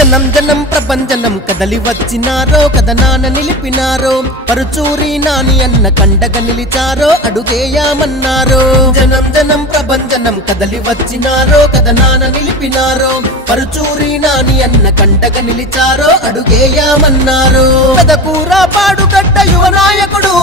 జనం జనం ప్రభంజనం కదలి వచ్చినారో కథనాన నిలిపినారో పరుచూరి నాని అన్న కండగా నిలిచారో అడుగేయామన్నారో జనం జనం ప్రభంజనం కదలి వచ్చినారో కథనాన నిలిపినారో పరుచూరి నాని అన్న కండగా నిలిచారో అడుగేయామన్నారో పెదకూర పాడుగడ్డ యువ నాయకుడు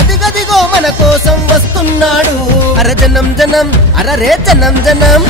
అదిగదిగో మన కోసం వస్తున్నాడు అర జనం జనం అరరే జనం జనం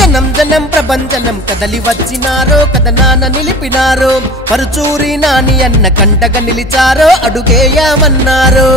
జనం జనం ప్రభంజనం కదలి వచ్చినారో కథనాన నిలిపినారో పరుచూరి నాని అన్న కంటగా నిలిచారో అడుగేయామన్నారో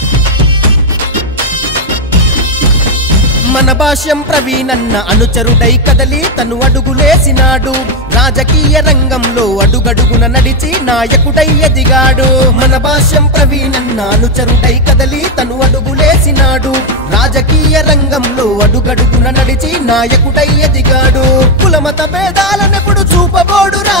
మన భాష్యం ప్రవీణన్న అనుచరుడై కదలి తను అడుగులేసినాడు రాజకీయ రంగంలో అడుగడుగున నడిచి నాయకుడై ఎదిగాడు మన భాష్యం ప్రవీణన్న అనుచరుడై కదలి తను అడుగులేసినాడు రాజకీయ రంగంలో అడుగడుగున నడిచి నాయకుడై ఎదిగాడు కులమత భేదాలనెప్పుడు చూపబోడురా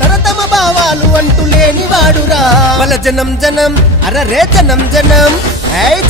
తరతమ భావాలు అంటూ లేనివాడురా బల జనం జనం అరరే జనం జనం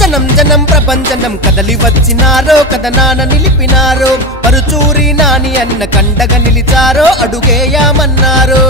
జనం జనం ప్రభంజనం కదలి వచ్చినారో కథనాన నిలిపినారో పరుచూరి నాని అన్న కండగా నిలిచారో అడుగేయామన్నారో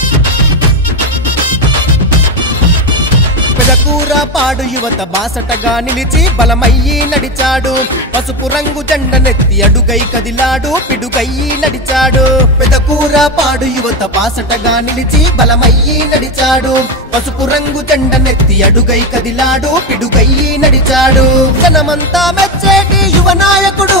పెదకూర పాడు యువత బాసటగా నిలిచి బలమయ్యి నడిచాడు పసుపు రంగు జెండనెత్తి అడుగై కదిలాడు పిడుగయ్యి నడిచాడు పెదకూర పాడు యువత బాసటగా నిలిచి బలమయ్యి నడిచాడు పసుపు రంగు జెండనెత్తి అడుగై కదిలాడు పిడుగయ్యి నడిచాడు జనమంతా మెచ్చేటి యువ నాయకుడు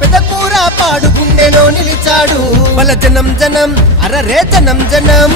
పెదకూర పాడు గుండెలో నిలిచాడు బల జనం జనం అరరే జనం జనం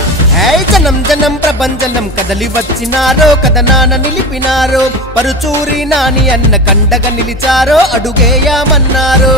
జనం జనం ప్రభంజనం కదలి వచ్చినారో కథనాన నిలిపినారో పరుచూరి నాని అన్న కండగా నిలిచారో అడుగేయామన్నారో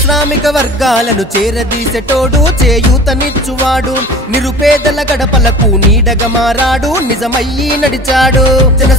శ్రామిక వర్గాలను చేరదీసెటోడు చేయూతనిచ్చువాడు నిరుపేదల గడపలకు నీడగా మారాడు నిజమయ్యి నడిచాడు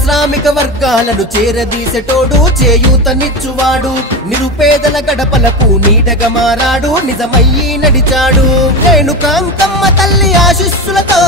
శ్రామిక వర్గాలను చేరదీసెటోడు చేయూతనిచ్చువాడు నిరుపేదల గడపలకు నీడగా మారాడు నిజమయ్యి నడిచాడు రేణుకాంతమ్మ తల్లి ఆశీస్సులతో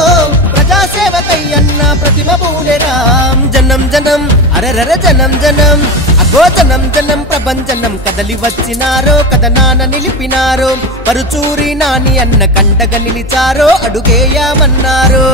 ప్రజాసేవకై అన్న ప్రతిమ బూలెరాం జనం జనం అరరర జనం జనం అగో జనం జనం ప్రభంజనం కదలి వచ్చినారో కథనాన నిలిపినారో పరుచూరి నాని అన్న కండగా నిలిచారో అడుగేయామన్నారో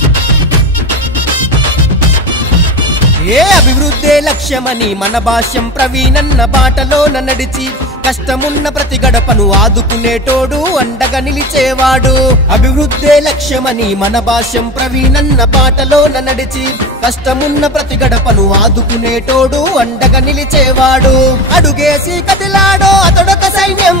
అభివృద్ధే లక్ష్యమని మన భాష్యం ప్రవీణన్న బాటలోన నడిచి కష్టమున్న ప్రతి గడపను ఆదుకునేటోడు అండగా నిలిచేవాడు అభివృద్ధే లక్ష్యమని మన భాష్యం ప్రవీణన్న బాటలోన నడిచి కష్టమున్న ప్రతి గడపను ఆదుకునేటోడు అండగా నిలిచేవాడు అడుగేసి కదిలాడో అతడొక సైన్యం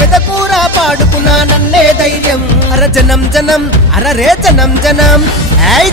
పెదకూర పాడుకున్నా నన్నే ధైర్యం అర జనం జనం అరరే జనం జనం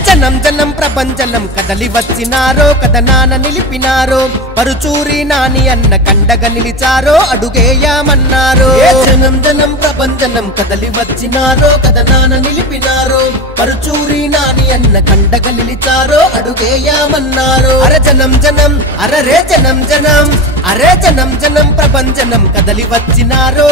జనం జనం ప్రభంజనం కదలి వచ్చినారో కథనాన నిలిపినారో పరుచూరి నాని అన్న కండగా నిలిచారో అడుగేయామన్నారో జనం జనం ప్రభంజనం కదలి వచ్చినారో కథనాన నిలిపినారో పరుచూరి నాని అన్న కండగా నిలిచారో అడుగేయామన్నారో అర జనం జనం అరరే జనం జనం అరే జనం జనం ప్రభంజనం కదలి వచ్చినారో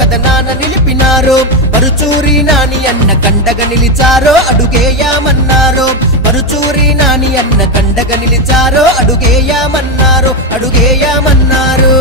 కథనాన నిలిపినారో పరుచూరి నాని అన్న కండగా నిలిచారో అడుగేయామన్నారో పరుచూరి నాని అన్న కండగా నిలిచారో అడుగేయామన్నారో అడుగేయామన్నారో